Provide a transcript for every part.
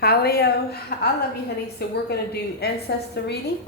Hi Leo, I love you honey. So we're going to do Ancestor reading.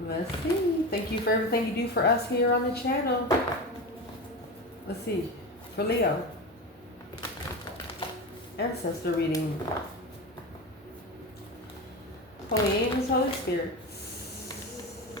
Let's see. Thank you for everything you do for us here on the channel. Let's see. For Leo. Ancestor reading. Holy angels, Holy spirits.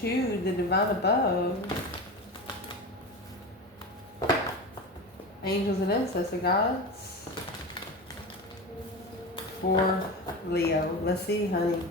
To the divine above. Angels and ancestor gods. For Leo. Let's see, honey.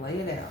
Lay it out.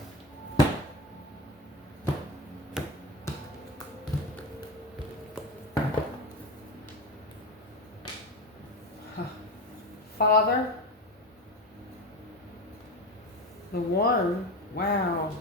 Father, the one, wow.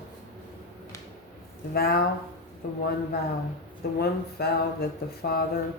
The vow, the one vow. The one vow that the Father,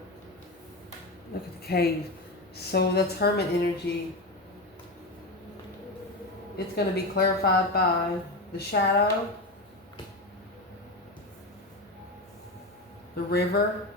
look at the cave. So that's hermit energy. It's going to be clarified by the shadow, the river,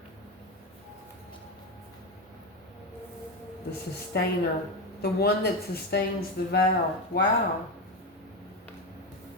the sustainer, the one that sustains the vow. Wow.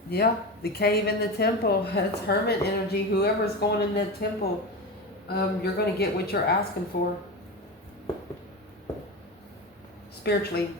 Yeah, the cave and the temple. That's hermit energy. Whoever's going in that temple, you're going to get what you're asking for. Spiritually.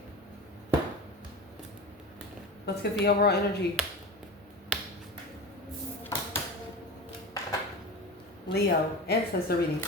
Let's get the overall energy. Leo, ancestor reading.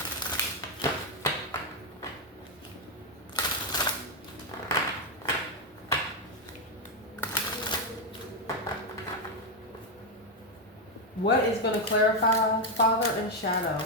What is going to clarify Father and shadow?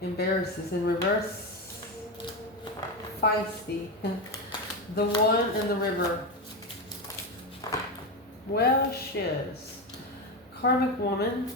Embarrasses in reverse. Feisty. The one in the river. Well, shiz. Karmic woman.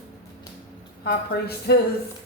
High priestess.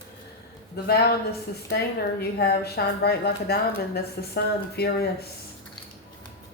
The vow and the sustainer. You have shine bright like a diamond. That's the sun. Furious.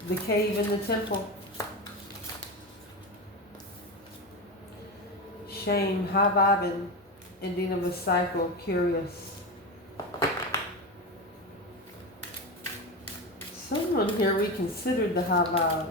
The cave and the temple. Shame. High vibing. Ending of a cycle. Curious. Someone here reconsidered the high vibe.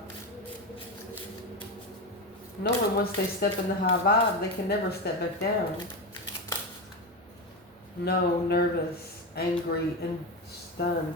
No one, once they step in the high vibe, they can never step back down. No, nervous, angry, and stunned.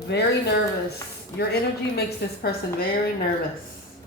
Very nervous. Your energy makes this person very nervous.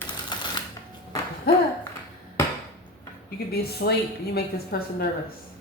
You could be asleep. You make this person nervous.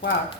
Wow.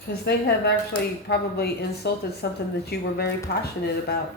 Because they have actually probably insulted something that you were very passionate about.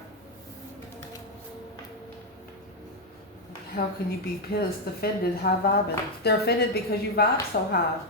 How can you be pissed, offended, high vibing? They're offended because you vibe so high.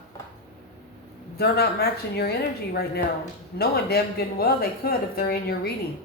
They're not matching your energy right now. Knowing damn good and well they could if they're in your reading.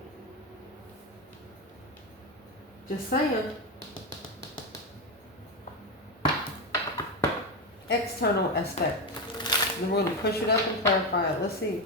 Just saying. External aspect. Then we're going to push it up and clarify it. Let's see.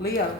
Leo.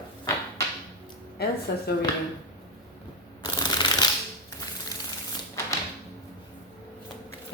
Ancestor reading.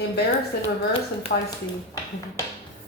Embarrassed in reverse and feisty.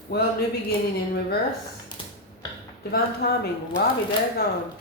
Well, new beginning in reverse. Divine timing. Robbie, daggone.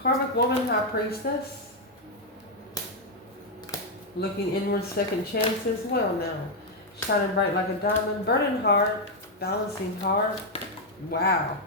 Karmic woman, high priestess. Looking inward, second chances. Well now. Shining bright like a diamond. Burning heart. Balancing heart. Wow.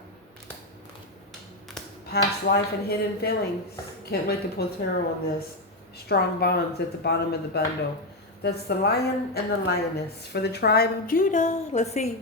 Past life and hidden feelings. Can't wait to pull tarot on this. Strong bonds at the bottom of the bundle. That's the lion and the lioness for the tribe of Judah. Let's see.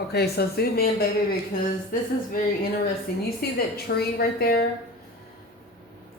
Okay, so zoom in, baby, because this is very interesting. You see that tree right there?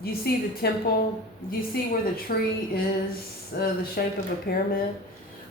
You see the temple? You see where the tree is the shape of a pyramid?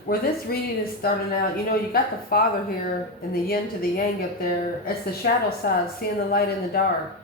Where this reading is starting out, you know, you got the Father here and the yin to the yang up there. It's the shadow side, seeing the light in the dark.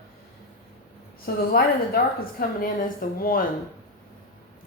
So the light in the dark is coming in as the one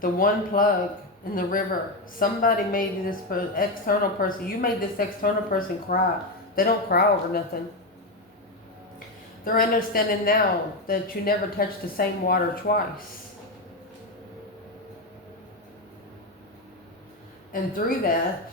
plug in the river. Somebody made this external person, you made this external person cry. They don't cry over nothing. They're understanding now that you never touched the same water twice. And through that,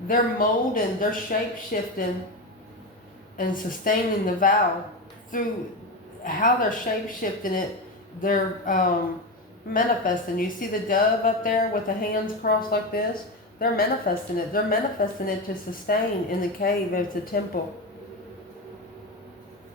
they're molding, they're shape-shifting and sustaining the vow. Through how they're shape-shifting it, they're manifesting. You see the dove up there with the hands crossed like this? They're manifesting it. They're manifesting it to sustain in the cave as a temple.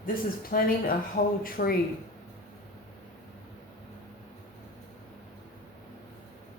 This is planting a whole tree.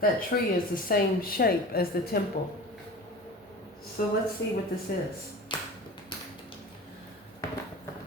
That tree is the same shape as the temple. So let's see what this is.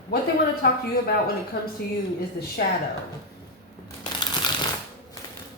What they want to talk to you about when it comes to you is the shadow.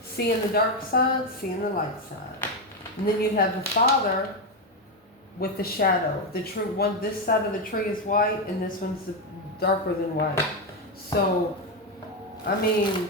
Seeing the dark side, seeing the light side. And then you have the Father with the shadow. The true one, this side of the tree is white and this one's darker than white. So, I mean,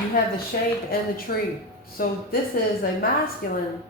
you have the shape and the tree. So this is a masculine.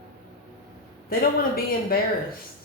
They don't want to be embarrassed.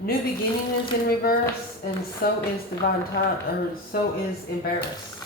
New beginning is in reverse, and so is divine time, or so is embarrassed.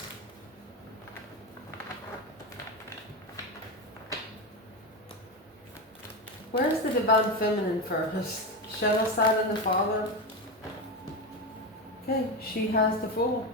Where's the divine feminine first? Shadow side and the Father. Okay, she has the Fool.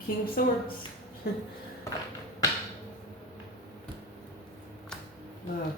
King of Swords. Look.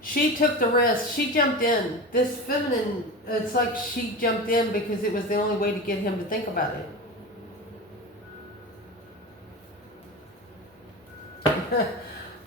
She took the risk. She jumped in. This feminine, it's like she jumped in because it was the only way to get him to think about it.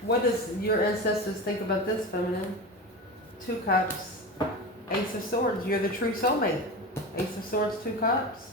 What does your ancestors think about this, feminine? 2 cups. Ace of Swords. You're the true soulmate. Ace of Swords, 2 cups.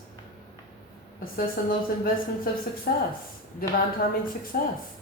Assessing those investments of success. Divine timing success.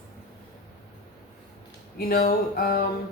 You know,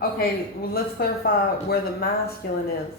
okay, well, let's clarify where the masculine is.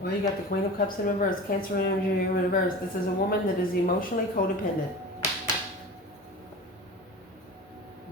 Well, you got the Queen of Cups in reverse, Cancer energy in reverse. This is a woman that is emotionally codependent.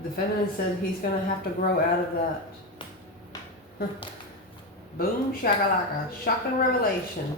The feminine said he's going to have to grow out of that. Boom, shakalaka, shocking revelation.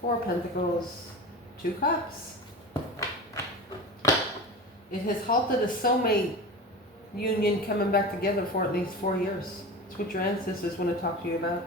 4 Pentacles, 2 Cups. It has halted a soulmate union coming back together for at least 4 years. That's what your ancestors want to talk to you about.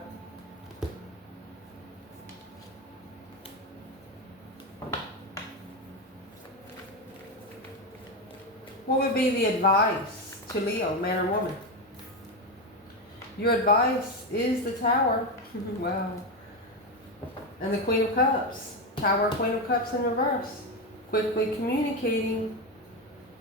What would be the advice to Leo, man or woman? Your advice is the Tower. Wow. And the Queen of Cups. Tower, Queen of Cups in reverse. Quickly communicating.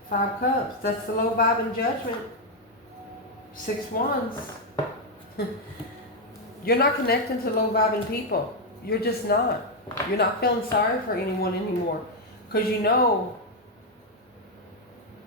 5 Cups. That's the low vibe and judgment. 6 Wands. You're not connecting to low vibing people. You're just not. You're not feeling sorry for anyone anymore. Because you know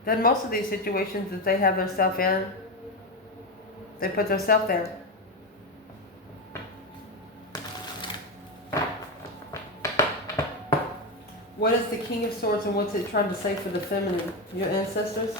that most of these situations that they have themselves in, they put themselves there. What is the King of Swords and what's it trying to say for the feminine? Your ancestors?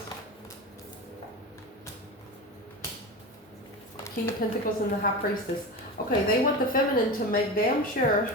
King of Pentacles and the High Priestess. Okay, they want the feminine to make damn sure.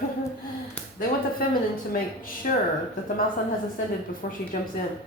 They want the feminine to make sure that the Masan has ascended before she jumps in.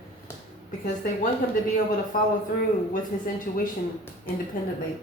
Because they want him to be able to follow through with his intuition independently.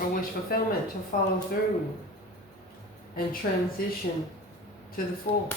Or wish fulfillment to follow through and transition to the Fool.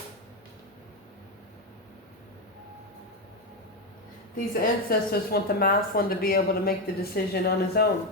These ancestors want the masculine to be able to make the decision on his own.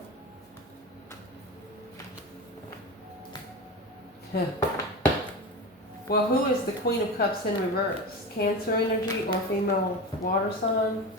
Well, who is the Queen of Cups in reverse? Cancer energy or female water sign?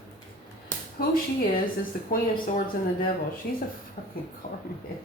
Who she is the Queen of Swords and the Devil. She's a fucking karmic.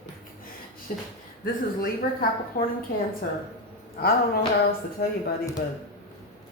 This is Libra, Capricorn, and Cancer. I don't know how else to tell you, buddy, but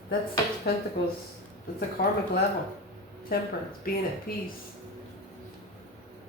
that's 6 Pentacles. It's a karmic level. Temperance, being at peace.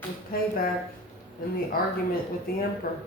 With payback and the argument with the Emperor.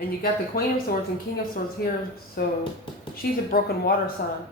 And you got the Queen of Swords and King of Swords here, so she's a broken water sign,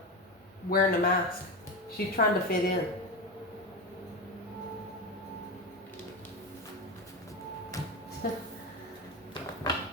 wearing a mask. She's trying to fit in.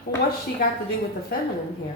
Well, what's she got to do with the feminine here?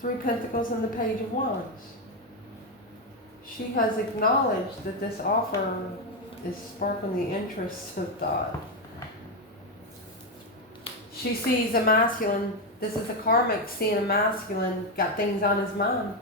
Three Pentacles and the Page of Wands. She has acknowledged that this offer is sparking the interest of thought. She sees a masculine. This is a karmic seeing a masculine, got things on his mind.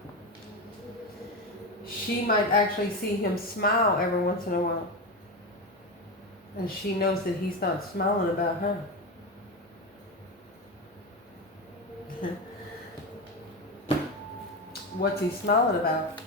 She might actually see him smile every once in a while. And she knows that he's not smiling about her. What's he smiling about?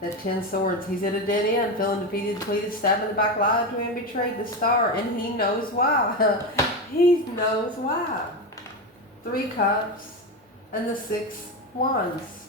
That 10 Swords. He's at a dead end, feeling defeated, depleted, stabbed in the back, lied to him, betrayed the star, and he knows why. He knows why. 3 Cups and the 6 Wands.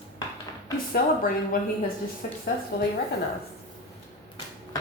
He's celebrating what he has just successfully recognized.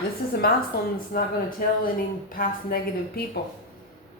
This is a masculine that's not going to tell any past negative people.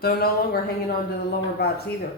They're no longer hanging on to the lower vibes either.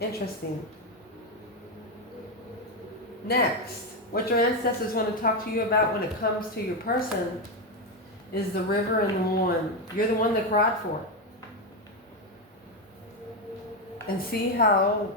Interesting. Next. What your ancestors want to talk to you about when it comes to your person is the river and the one. You're the one that cried for. And see how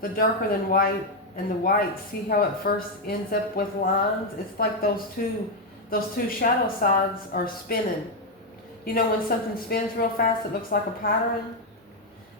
the darker than white and the white, see how it first ends up with lines? It's like those two shadow sides are spinning. You know when something spins real fast, it looks like a pattern?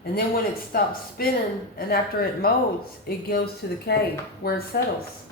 And then when it stops spinning and after it molds, it goes to the cave where it settles.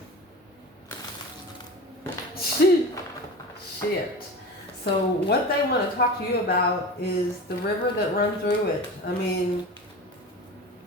Shit. So what they want to talk to you about is the river that runs through it. I mean,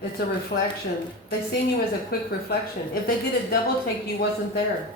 it's a reflection. They seen you as a quick reflection. If they did a double take, you wasn't there.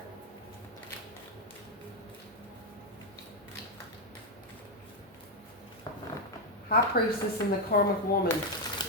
High Priestess and the Karmic Woman.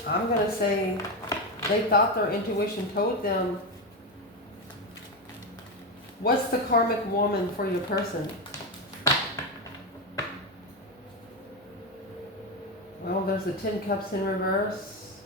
I'm going to say they thought their intuition told them. What's the Karmic Woman for your person? Well, there's the 10 Cups in reverse.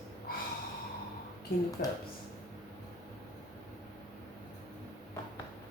King of Cups.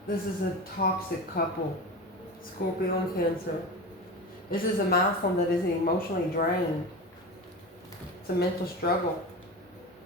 This is a toxic couple. Scorpio and Cancer. This is a masculine that is emotionally drained. It's a mental struggle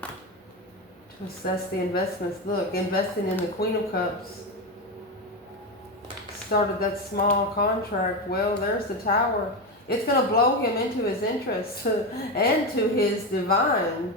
to assess the investments. Look, investing in the Queen of Cups. Started that small contract. Well, there's the Tower. It's going to blow him into his interests and to his divine,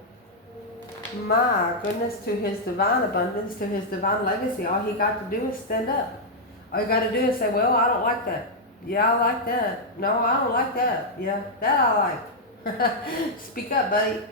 my goodness, to his divine abundance, to his divine legacy. All he got to do is stand up. All you got to do is say, well, I don't like that. Yeah, I like that. No, I don't like that. Yeah, that I like. Speak up, buddy.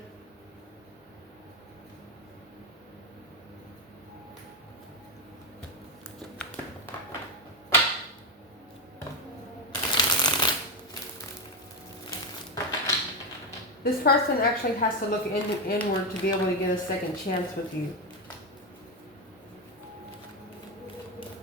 This person actually has to look inward to be able to get a second chance with you.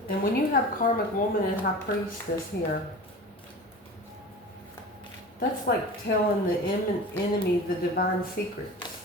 And when you have Karmic Woman and High Priestess here, that's like telling the enemy the divine secrets.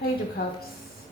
Page of Cups.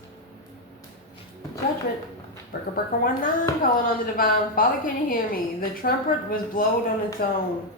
Judgment. Breaker 19 calling on the divine. Father, can you hear me? The trumpet was blown on its own.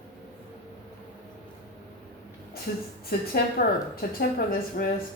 To temper this risk,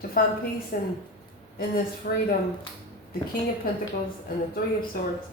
to find peace in this freedom, the King of Pentacles and the 3 of Swords.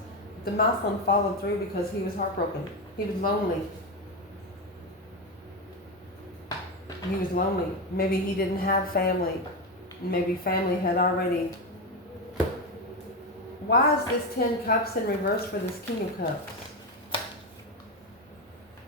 The masculine followed through because he was heartbroken. He was lonely. He was lonely. Maybe he didn't have family. Maybe family had already. Why is this 10 Cups in reverse for this King of Cups?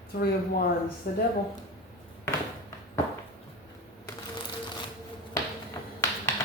3 of Wands, the Devil.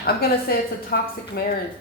I'm going to say it's a toxic marriage,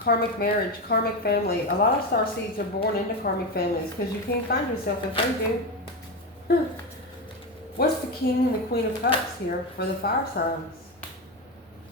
karmic family. A lot of star seeds are born into karmic families because you can't find yourself if they do. What's the King and the Queen of Cups here for the fire signs?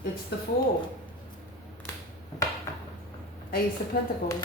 It's the Fool. Ace of Pentacles.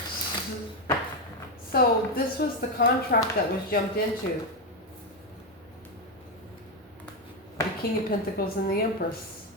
So this was the contract that was jumped into. The King of Pentacles and the Empress.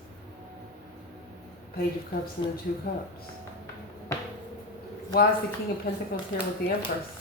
Page of Cups and the Two Cups. Why is the King of Pentacles here with the Empress?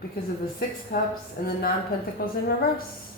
Because of the Six Cups and the Nine Pentacles in reverse.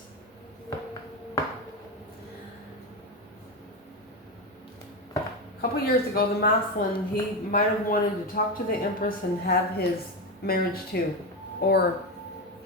A couple years ago, the masculine, he might have wanted to talk to the Empress and have his marriage too, or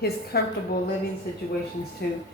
his comfortable living situations too.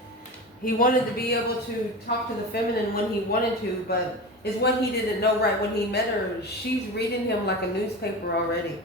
He wanted to be able to talk to the feminine when he wanted to, but it's what he didn't know right when he met her. She's reading him like a newspaper already.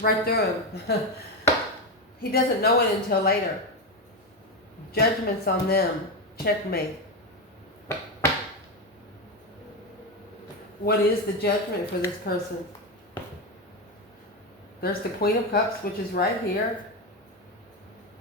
Right through him. He doesn't know it until later. Judgment's on them. Checkmate. What is the judgment for this person? There's the Queen of Cups, which is right here.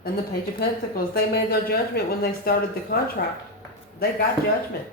And the Page of Pentacles. They made their judgment when they started the contract. They got judgment.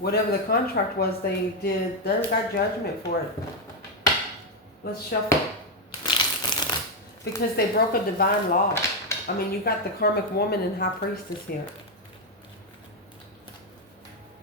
Whatever the contract was they did, they got judgment for it. Let's shuffle. Because they broke a divine law. I mean, you got the karmic woman and high priestess here.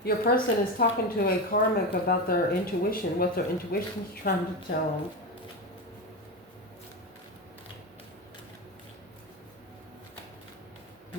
Your person is talking to a karmic about their intuition, what their intuition is trying to tell them.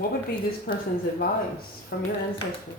What would be this person's advice from your ancestors?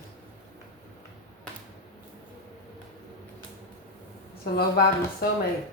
It's a low vibing soulmate.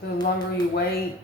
The longer you wait,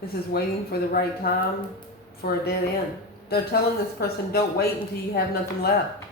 this is waiting for the right time for a dead end. They're telling this person, don't wait until you have nothing left.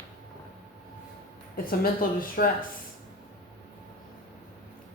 It's a mental distress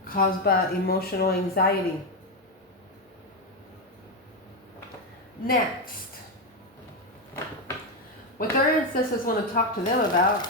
caused by emotional anxiety. Next, what their ancestors want to talk to them about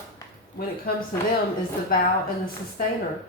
when it comes to them is the vow and the sustainer.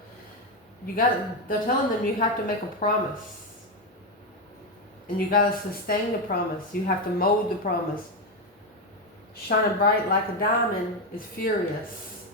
They're telling them you have to make a promise. And you got to sustain the promise. You have to mold the promise. Shining bright like a diamond is furious.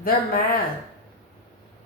They're mad.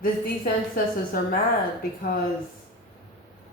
These ancestors are mad because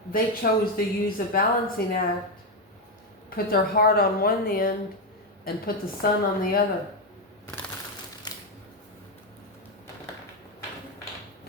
they chose to use a balancing act, put their heart on one end and put the sun on the other.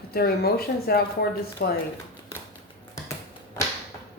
Put their emotions out for display.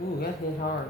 Ooh, that hit hard.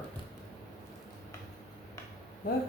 Look.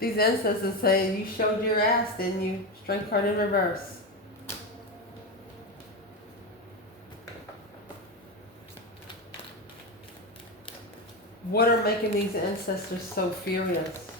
These ancestors say you showed your ass, didn't you? Strength card in reverse. What are making these ancestors so furious?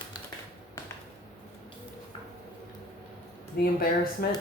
The embarrassment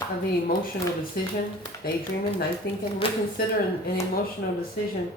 of the emotional decision, daydreaming, night thinking, reconsidering an emotional decision.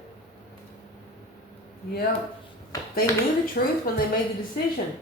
Yep. They knew the truth when they made the decision,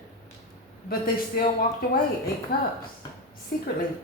but they still walked away. 8 cups. Secretly.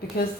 Because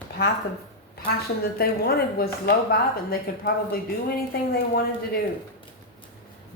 the path of passion that they wanted was low vibe and they could probably do anything they wanted to do.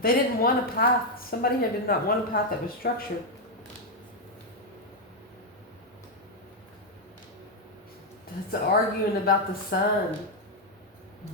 They didn't want a path. Somebody here did not want a path that was structured. That's arguing about the sun.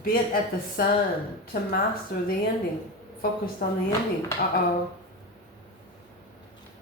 Bit at the sun to master the ending. Focused on the ending. Uh-oh.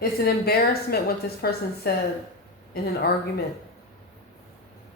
It's an embarrassment what this person said in an argument.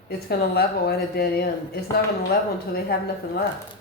It's going to level at a dead end. It's not going to level until they have nothing left.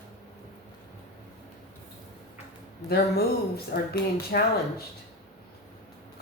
Their moves are being challenged.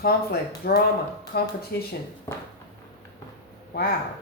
Conflict, drama, competition. Wow.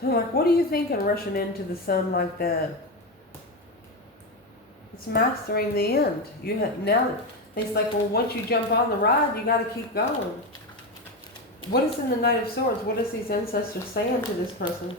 So like, what are you thinking rushing into the sun like that? It's mastering the end. Now it's like, well, once you jump on the ride, you got to keep going. What is in the Knight of Swords? What is these ancestors saying to this person?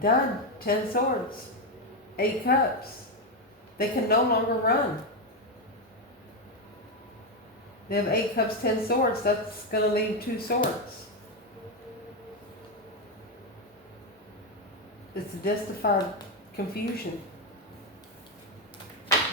Done. 10 swords. 8 cups. They can no longer run. They have 8 cups, 10 swords. That's going to leave 2 swords. It's justified confusion.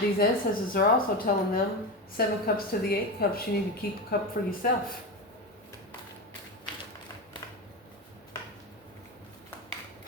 These ancestors are also telling them 7 cups to the 8 cups, you need to keep a cup for yourself.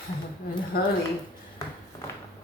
And honey,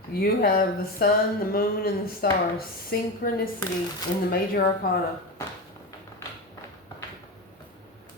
you have the sun, the moon, and the stars. Synchronicity in the major arcana.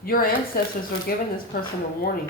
Your ancestors are giving this person a warning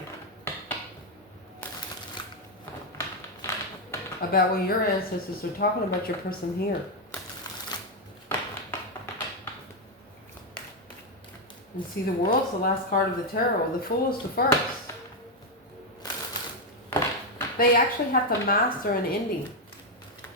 about what your ancestors are talking about your person here. And see, the World's the last card of the tarot. The Fool is the first. They actually have to master an ending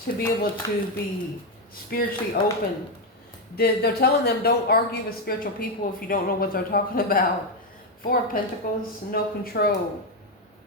to be able to be spiritually open. They're telling them, don't argue with spiritual people if you don't know what they're talking about. 4 of Pentacles, no control.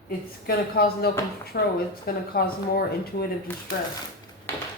It's going to cause no control. It's going to cause more intuitive distress.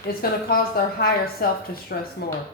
It's going to cause their higher self to stress more.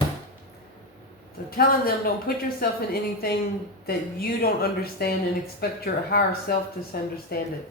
They're telling them, don't put yourself in anything that you don't understand and expect your higher self to understand it.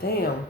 Damn.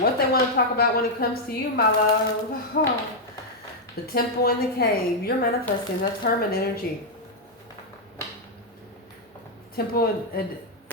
What they want to talk about when it comes to you, my love. Oh, the temple and the cave. You're manifesting. That's hermit energy. Temple,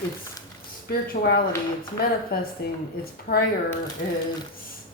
it's spirituality. It's manifesting. It's prayer. It's,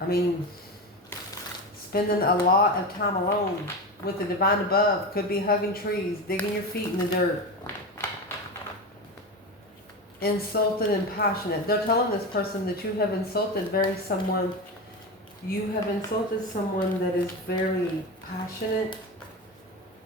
I mean, spending a lot of time alone with the divine above. Could be hugging trees, digging your feet in the dirt. Insulted and passionate. They're telling this person that you have insulted someone. You have insulted someone that is very passionate.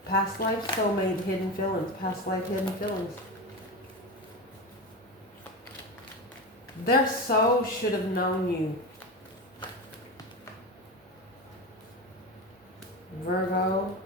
Past life, soulmate, hidden feelings. Past life, hidden feelings. Their soul should have known you. Virgo.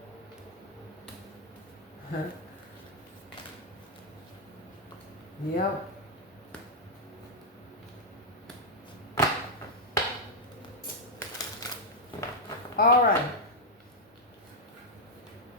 Yep. All right.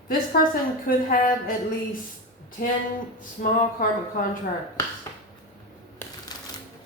This person could have at least 10 small karmic contracts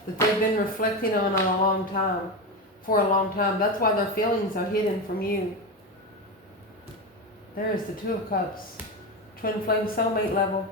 that they've been reflecting on a long time, for a long time. That's why their feelings are hidden from you. There's the 2 of Cups. Twin flame soulmate level.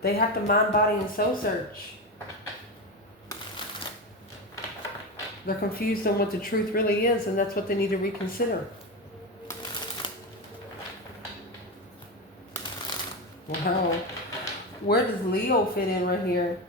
They have to mind, body, and soul search. They're confused on what the truth really is, and that's what they need to reconsider. Wow. Where does Leo fit in right here?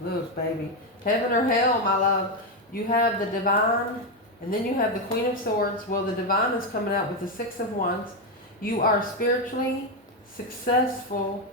Look, baby. Heaven or hell, my love. You have the divine, and then you have the Queen of Swords. Well, the divine is coming out with the 6 of Wands. You are spiritually successful.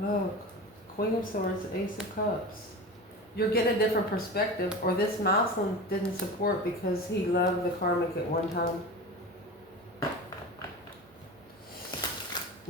Look, Queen of Swords, Ace of Cups. You're getting a different perspective, or this Muslim didn't support because he loved the karmic at one time.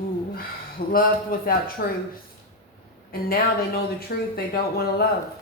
Ooh, loved without truth. And now they know the truth they don't want to love.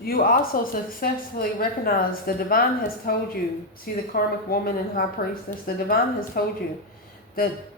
You also successfully recognize the divine has told you, see the karmic woman and high priestess, the divine has told you that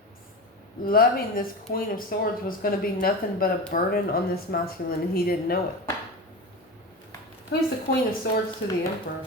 loving this Queen of Swords was going to be nothing but a burden on this masculine, and he didn't know it. Who's the Queen of Swords to the Emperor?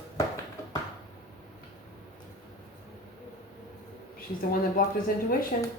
She's the one that blocked his intuition.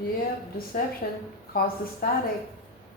Yeah, deception caused the static,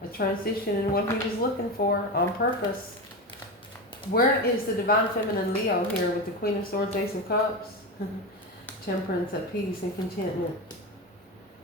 a transition in what he was looking for on purpose. Where is the divine feminine Leo here with the Queen of Swords, Ace of Cups? Temperance, at peace and contentment.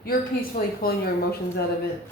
You're peacefully pulling your emotions out of it.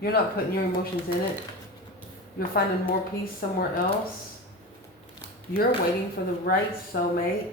You're not putting your emotions in it. You're finding more peace somewhere else. You're waiting for the right soulmate.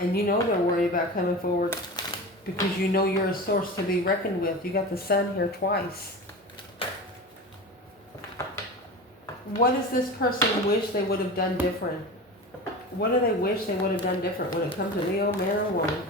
And you know they're worried about coming forward because you know you're a source to be reckoned with. You got the sun here twice. What does this person wish they would have done different? What do they wish they would have done different when it comes to Leo, man or woman?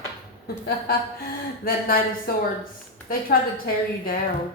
That Knight of Swords. They tried to tear you down.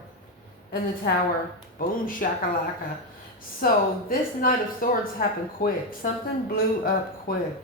And the Tower. Boom shakalaka. So this Knight of Swords happened quick. Something blew up quick.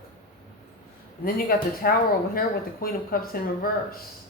And then you got the Tower over here with the Queen of Cups in reverse.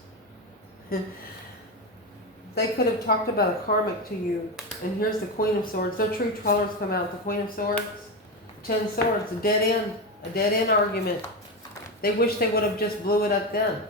They could have talked about a karmic to you. And here's the Queen of Swords. Their true colors come out. The Queen of Swords. 10 Swords. A dead end. A dead end argument. They wish they would have just blew it up then.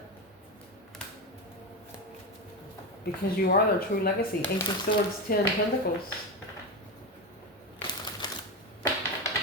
Because you are their true legacy. Ace of Swords, 10 Pentacles.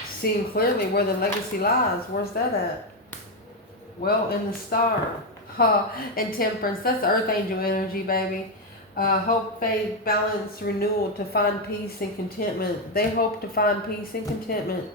Seeing clearly where the legacy lies. Where's that at? Well, in the Star. And Temperance. That's Earth Angel energy, baby. Hope, faith, balance, renewal to find peace and contentment. They hope to find peace and contentment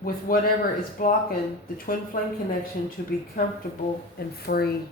with whatever is blocking the twin flame connection to be comfortable and free.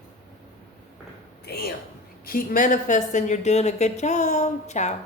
Damn. Keep manifesting. You're doing a good job. Ciao.